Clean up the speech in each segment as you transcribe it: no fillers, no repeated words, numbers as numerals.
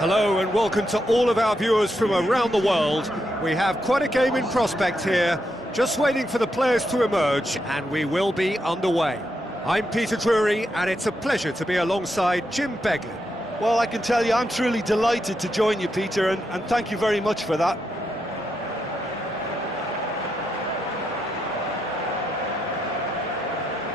Hello and welcome to all of our viewers from around the world. We have quite a game in prospect here, just waiting for the players to emerge, and we will be underway. I'm Peter Drury, and it's a pleasure to be alongside Jim Beglin. Well, I can tell you I'm truly delighted to join you, Peter, and thank you very much for that.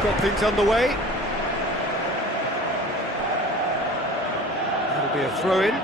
Got things underway. That'll be a throw-in.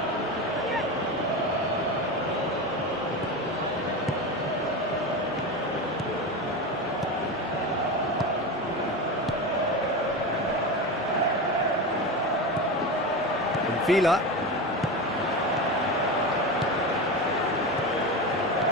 Villa.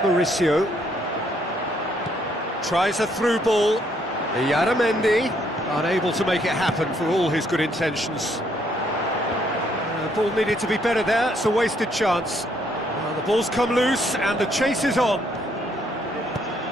Mauricio. Tries a through ball. Yaramendi, unable to make it happen for all his good intentions. Ball needed to be better there, it's a wasted chance. The ball's come loose and the chase is on.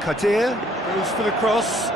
Kadir goes for the cross.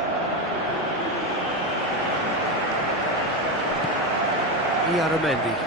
Yaramendi.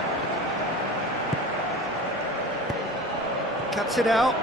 Cuts it out.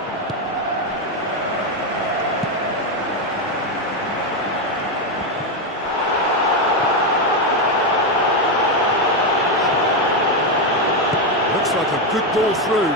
Like a good ball through.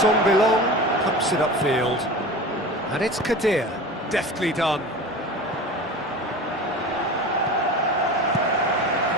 Song Belong pumps it upfield. And it's Kadir. Deftly done.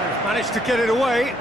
They've managed to get it away.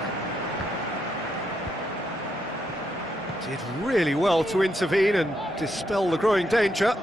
Did really well to intervene and dispel the growing danger.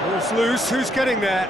Ball's loose, who's getting there?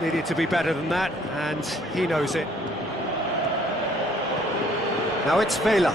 Needed to be better than that, and he knows it. Now it's Vela.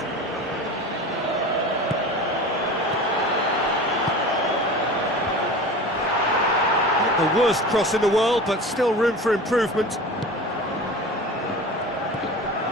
Not the worst cross in the world, but still room for improvement.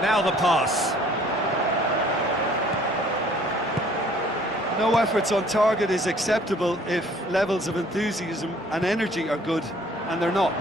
Now the pass. No efforts on target is acceptable if levels of enthusiasm and energy are good, and they're not.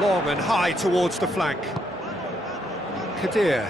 Long and high towards the flank. Kadir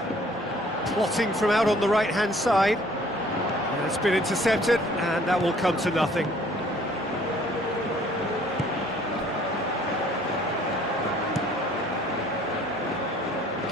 plotting from out on the right-hand side. And it's been intercepted, and that will come to nothing.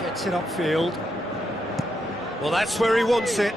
Gets it upfield. Well, that's where he wants it.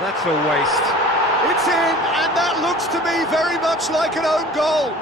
That's a waste. It's in, and that looks to me very much like an own goal.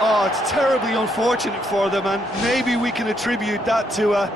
Oh, it's terribly unfortunate for them, and maybe we can attribute that to a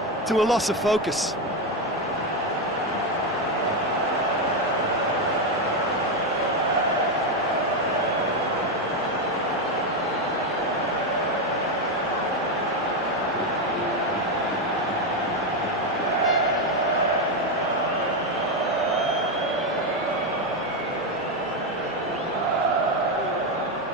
loss of focus.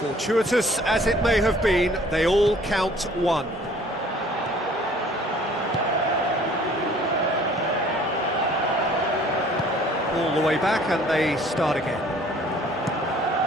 Fortuitous as it may have been, they all count one. All the way back and they start again.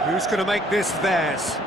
Who's going to make this theirs?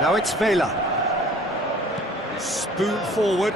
Now it's Vela. Spoon forward.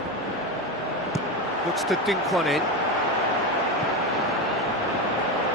Looks to dink one in.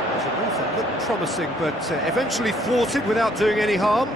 There's an awful look promising, but eventually thwarted without doing any harm.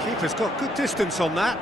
Keeper's got good distance on that.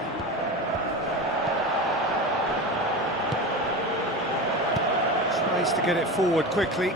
Tries to get it forward quickly.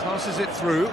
Passes it through.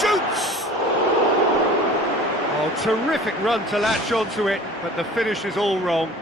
Shoots! Oh, terrific run to latch onto it, but the finish is all wrong.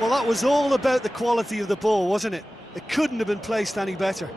Well, that was all about the quality of the ball, wasn't it? It couldn't have been placed any better.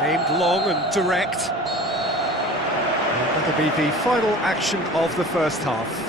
Aimed long and direct. That'll be the final action of the first half.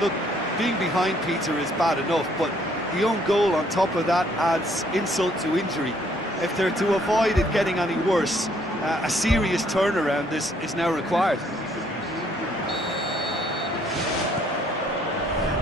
Look, being behind Peter is bad enough, but the own goal on top of that adds insult to injury. If they're to avoid it getting any worse, a serious turnaround is now required.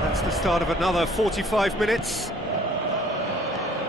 That's the start of another 45 minutes.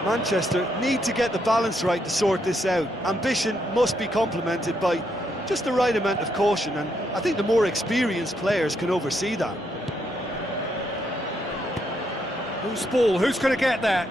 Manchester need to get the balance right to sort this out. Ambition must be complemented by just the right amount of caution, and I think the more experienced players can oversee that. Whose ball? Who's going to get that?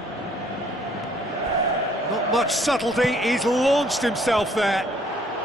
Not much subtlety. He's launched himself there.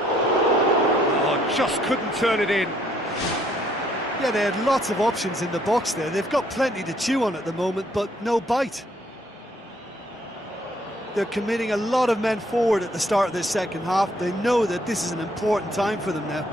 Oh, just couldn't turn it in. Yeah, they had lots of options in the box there. They've got plenty to chew on at the moment, but no bite. They're committing a lot of men forward at the start of this second half. They know that this is an important time for them now.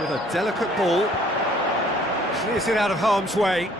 With a delicate ball. Clears it out of harm's way.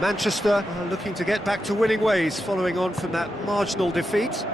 Manchester are looking to get back to winning ways following on from that marginal defeat.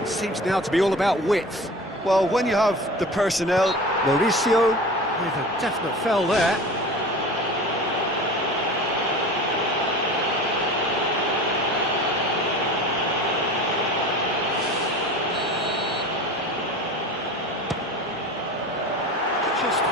It seems now to be all about width. Well, when you have the personnel... Mauricio with a definite foul there.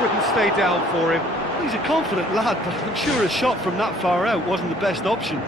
Wouldn't stay down for him. He's a confident lad, but I'm sure a shot from that far out wasn't the best option.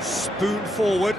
Spoon forward.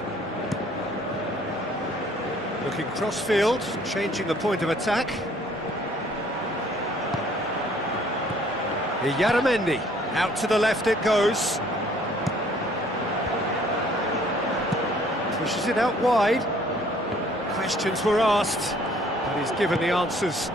Looking cross-field, changing the point of attack. Yaramendi, out to the left it goes. Pushes it out wide. Questions were asked, but he's given the answers.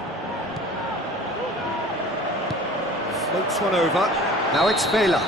Floats one over. Now it's Vela.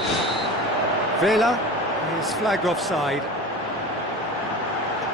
Vela is flagged offside.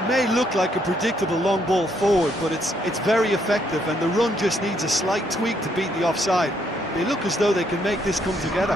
It may look like a predictable long ball forward, but it's very effective, and the run just needs a slight tweak to beat the offside. They look as though they can make this come together.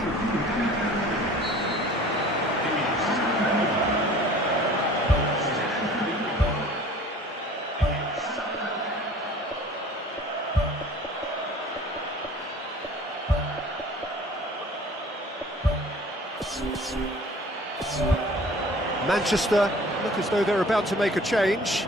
Manchester look as though they're about to make a change.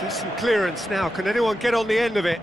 Decent clearance now. Can anyone get on the end of it?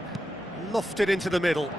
Lofted into the middle.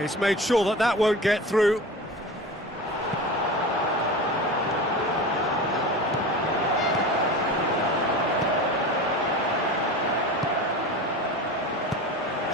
He's made sure that that won't get through.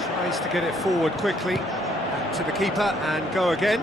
Tries to get it forward quickly. Back to the keeper and go again.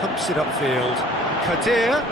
Pumps it upfield. Kadir.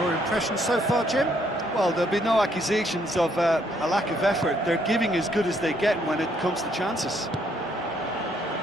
Your impression so far, Jim? Well, there'll be no accusations of a lack of effort. They're giving as good as they get when it comes to chances.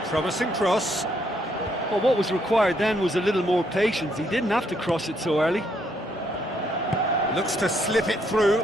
Promising cross. Well, what was required then was a little more patience. He didn't have to cross it so early. Looks to slip it through.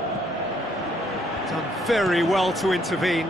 Done very well to intervene.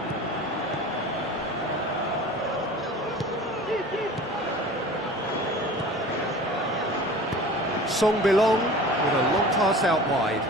Song Belong with a long pass out wide.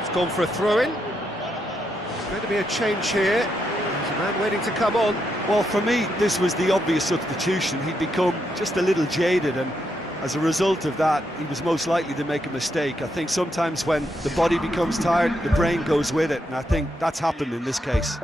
It's gone for a throw-in. There's going to be a change here. There's a man waiting to come on. Well, for me, this was the obvious substitution. He'd become just a little jaded, and as a result of that, he was most likely to make a mistake. I think sometimes when the body becomes tired, the brain goes with it, and I think that's happened in this case.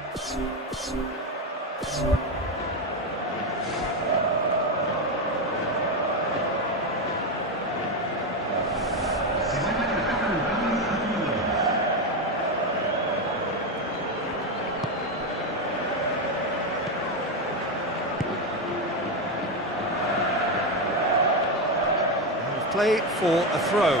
Play for a throw.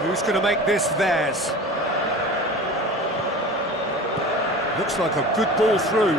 Who's going to make this theirs? Looks like a good ball through.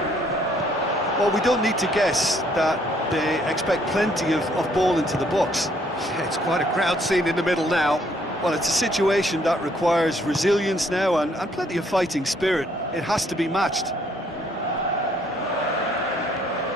Well, we don't need to guess that they expect plenty of ball into the box. Yeah, it's quite a crowd scene in the middle now. Well, it's a situation that requires resilience now and plenty of fighting spirit. It has to be matched.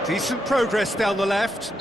Decent progress down the left.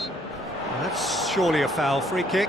That's surely a foul. Free kick.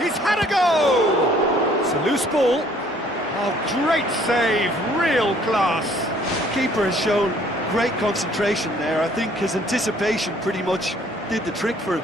He's had a go! It's a loose ball. Oh, great save, real class. The keeper has shown great concentration there. I think his anticipation pretty much did the trick for him.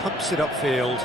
Pumps it upfield.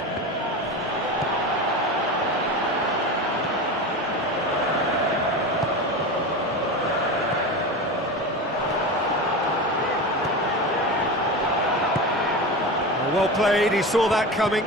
Well played, he saw that coming.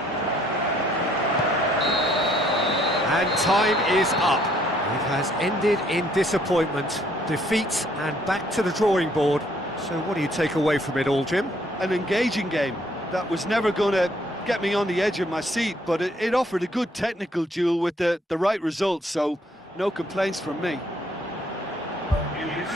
And time is up. It has ended in disappointment, defeat, and back to the drawing board. So what do you take away from it all, Jim? An engaging game that was never going to get me on the edge of my seat, but it offered a good technical duel with the right results, so no complaints from me.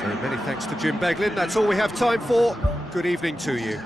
So many thanks to Jim Beglin. That's all we have time for. Good evening to you.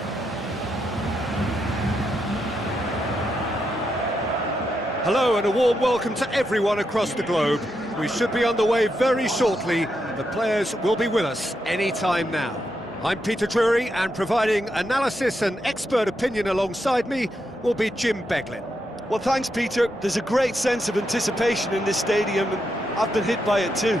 Hello and a warm welcome to everyone across the globe. We should be on the way very shortly. The players will be with us any time now. I'm Peter Drury, and providing analysis and expert opinion alongside me will be Jim Beglin. Well, thanks, Peter. There's a great sense of anticipation in this stadium, and I've been hit by it too.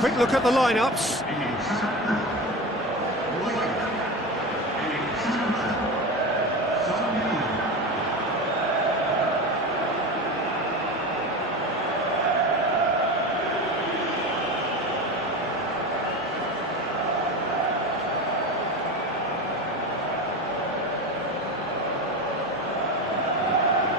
Quick look at the lineups.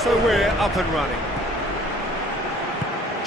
So we're up and running.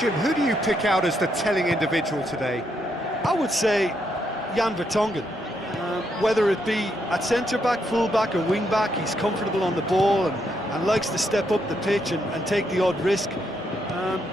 Jim, who do you pick out as the telling individual today? I would say Jan Vertonghen. Whether it be at centre-back, full-back or wing-back, he's comfortable on the ball and likes to step up the pitch and take the odd risk.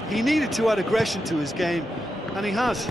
He needed to add aggression to his game, and he has.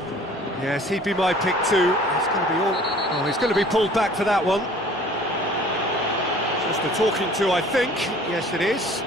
Yes, he'd be my pick too. He's going to be pulled back for that one. Just a talking to, I think. Yes, it is.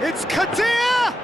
It's Kadir!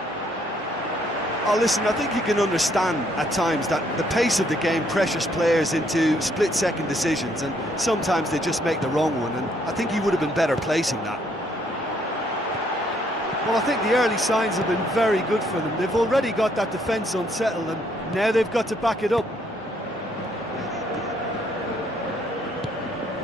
Oh, listen, I think you can understand at times that the pace of the game pressures players into split-second decisions, and sometimes they just make the wrong one, and I think he would have been better placing that. Well, I think the early signs have been very good for them. They've already got that defence unsettled, and now they've got to back it up.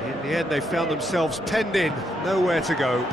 In the end, they found themselves penned in, nowhere to go.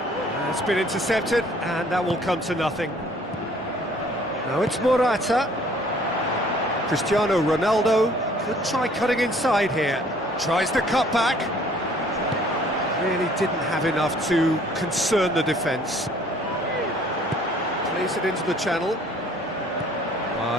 It's been intercepted, and that will come to nothing. Now it's Morata. Cristiano Ronaldo could try cutting inside here. Tries the cut back. Really didn't have enough to concern the defence. Plays it into the channel.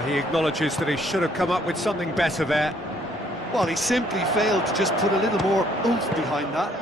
He acknowledges that he should have come up with something better there. Well, he simply failed to just put a little more oomph behind that.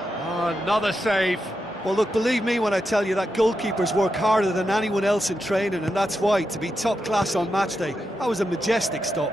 Another save. Well, look, believe me when I tell you that goalkeepers work harder than anyone else in training, and that's why, to be top class on match day, that was a majestic stop.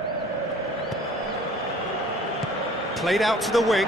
Played out to the wing.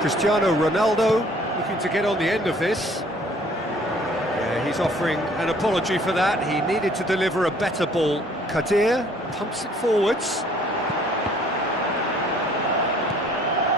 Cristiano Ronaldo looking to get on the end of this. Yeah, he's offering an apology for that. He needed to deliver a better ball. Kadir pumps it forwards.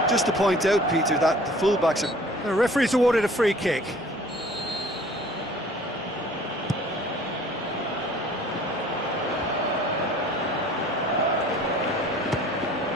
Just to point out, Peter, that the fullbacks are... The referee's awarded a free kick.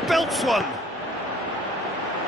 Belts one.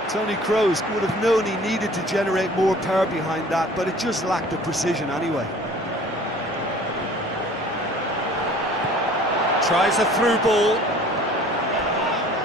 Tony Kroos would have known he needed to generate more power behind that, but it just lacked the precision anyway. Tries a through ball.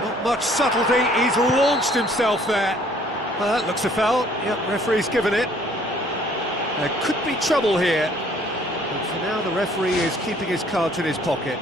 Not much subtlety, he's launched himself there. Well, that looks a foul. Yep, referee's given it. There could be trouble here. But for now, the referee is keeping his cards in his pocket.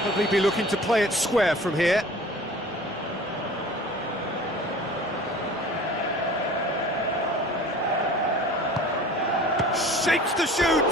Probably be looking to play it square from here. Shakes to shoot!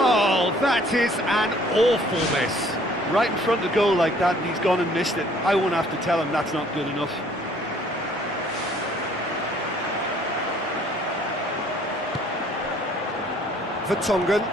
Oh, that is an awful miss. Right in front of goal like that, and he's gone and missed it. I won't have to tell him that's not good enough. Vertonghen.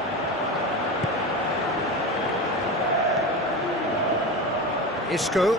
Isco.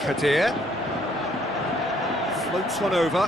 Kadir. Floats one over.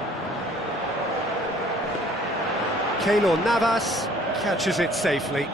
Keylor Navas catches it safely.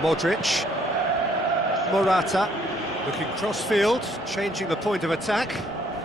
Modric. Morata looking cross-field, changing the point of attack.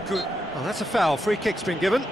Good. Oh, that's a foul. Free kick's been given.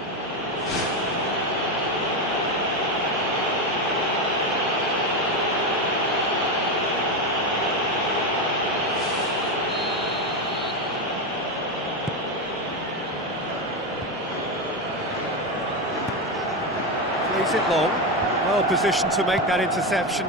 Plays it long. Well positioned to make that interception.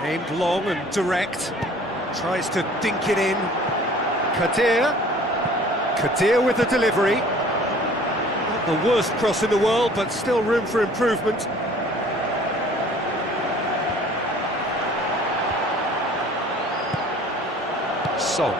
Aimed long and direct, tries to dink it in. Kadir with the delivery. Not the worst cross in the world, but still room for improvement. Song.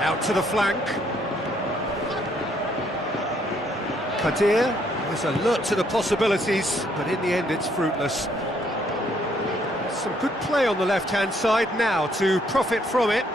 Out to the flank. Kadir is alert to the possibilities, but in the end it's fruitless. Some good play on the left-hand side now to profit from it.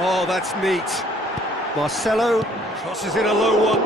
Oh, that's neat. Marcelo crosses in a low one.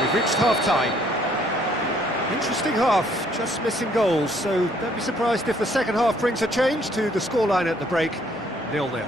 We've reached half-time. Interesting half, just missing goals, so don't be surprised if the second half brings a change to the scoreline at the break, 0-0.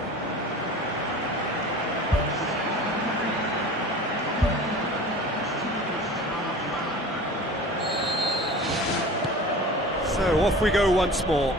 So off we go once more.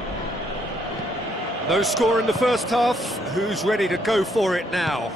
No score in the first half, who's ready to go for it now?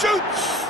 Shoots!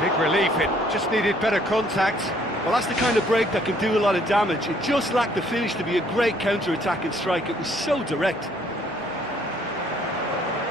Big relief, it just needed better contact. Well, that's the kind of break that can do a lot of damage. It just lacked the finish to be a great counter-attacking strike. It was so direct.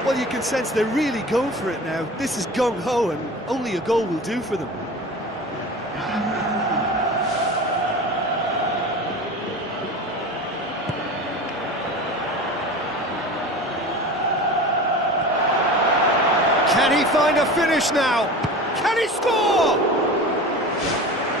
Well, you can sense they're really going for it now. This is gung-ho, and only a goal will do for them. Can he find a finish now? Can he score?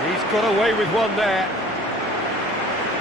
He's got away with one there.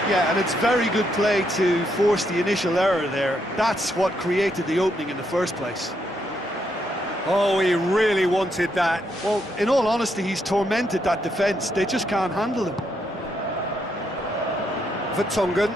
Yeah, and it's very good play to force the initial error there. That's what created the opening in the first place. Oh, he really wanted that. Well, in all honesty, he's tormented that defence. They just can't handle him. Vertonghen.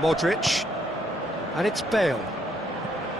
Modric. And it's Bale.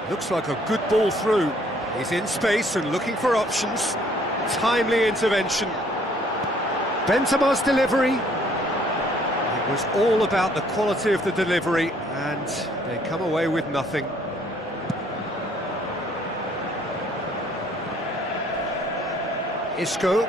Looks like a good ball through. He's in space and looking for options. Timely intervention. Benzema's delivery. It was all about the quality of the delivery, and they come away with nothing. Isco.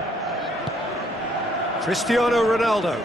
Cristiano Ronaldo.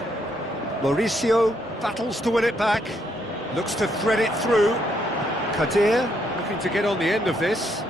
Mauricio battles to win it back. Looks to thread it through. Kadir looking to get on the end of this.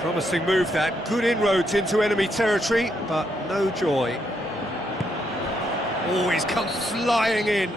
Promising move that, good inroads into enemy territory, but no joy. Oh, he's come flying in.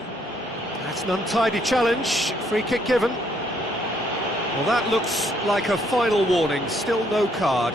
That's an untidy challenge, free kick given. Well, that looks like a final warning, still no card.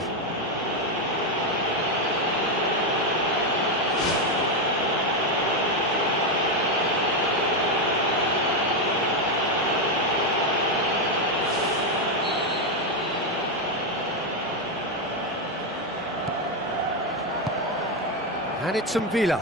And it's Villa.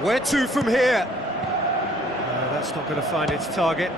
Where to from here? No, that's not going to find its target.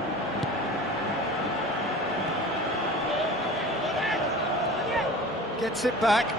Gets it back.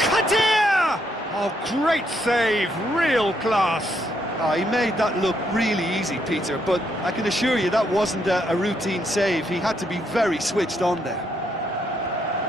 Kadir! Oh, great save, real class. Oh, he made that look really easy, Peter, but I can assure you that wasn't a routine save. He had to be very switched on there.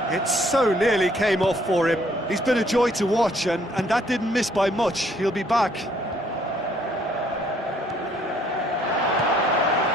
It so nearly came off for him. He's been a joy to watch, and that didn't miss by much. He'll be back.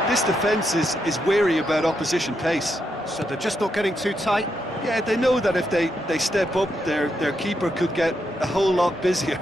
This defence is wary about opposition pace. So they're just not getting too tight? Yeah, they know that if they step up, their keeper could get a whole lot busier.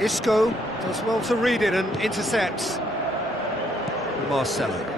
Isco does well to read it and intercepts. Marcelo.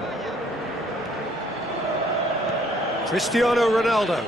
Cristiano Ronaldo.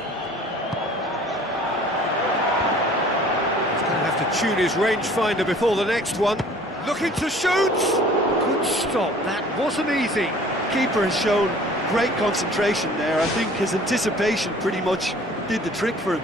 He's going to have to tune his rangefinder before the next one. Looking to shoot! Good stop, that wasn't easy. Keeper has shown great concentration there. I think his anticipation pretty much did the trick for him.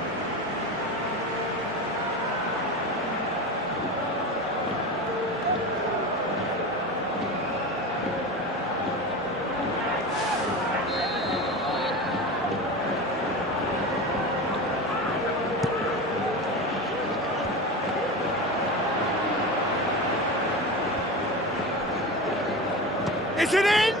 Is it in?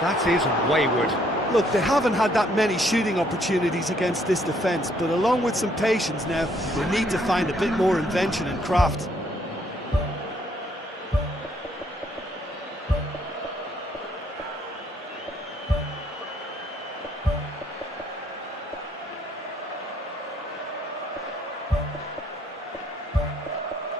That is wayward. Look, they haven't had that many shooting opportunities against this defence, but along with some patience now, they need to find a bit more invention and craft.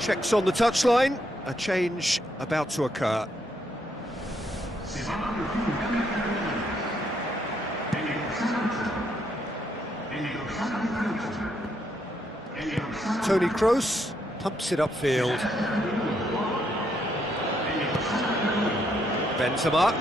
Checks on the touchline, a change about to occur. Toni Kroos pumps it upfield. Benzema.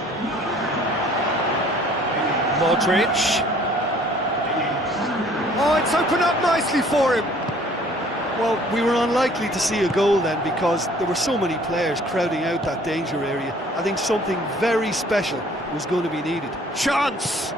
Modric. Oh, it's opened up nicely for him. Well, we were unlikely to see a goal then because there were so many players crowding out that danger area. I think something very special was going to be needed. Chance!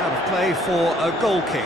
Out of play for a goal kick.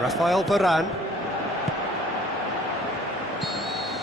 Rafael Varane.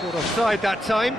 Caught offside that time.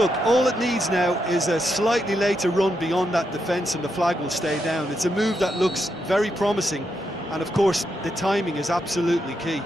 Look, all it needs now is a slightly later run beyond that defence and the flag will stay down. It's a move that looks very promising, and of course the timing is absolutely key.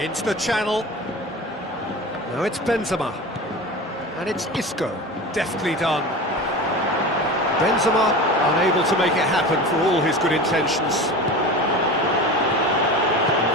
Into the channel. Now it's Benzema. And it's Isco. Deftly done. Benzema unable to make it happen for all his good intentions.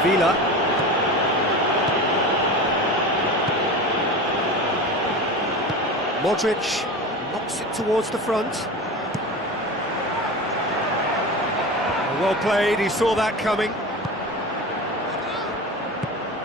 Villa. Modric knocks it towards the front. Well played, he saw that coming.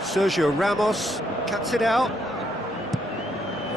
Sergio Ramos cuts it out.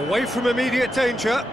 Away from immediate danger.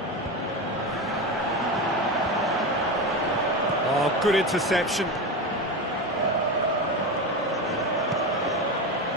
Oh, good interception.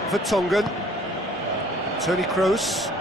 Vertonghen. Toni Kroos.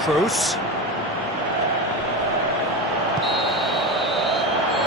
Kroos.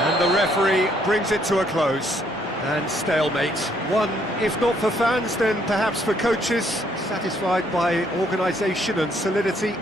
And the referee brings it to a close. And stalemate. One, if not for fans, then perhaps for coaches, satisfied by organisation and solidity.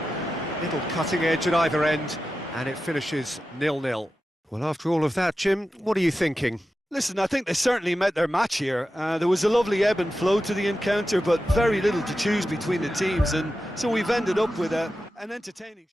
Little cutting edge at either end, and it finishes 0-0. Well, after all of that, Jim, what are you thinking? Listen, I think they certainly met their match here. There was a lovely ebb and flow to the encounter, but very little to choose between the teams, and so we've ended up with an entertaining...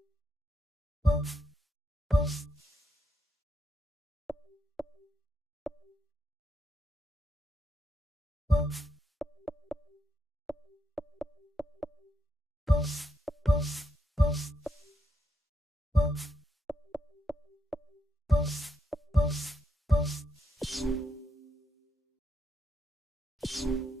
Sports.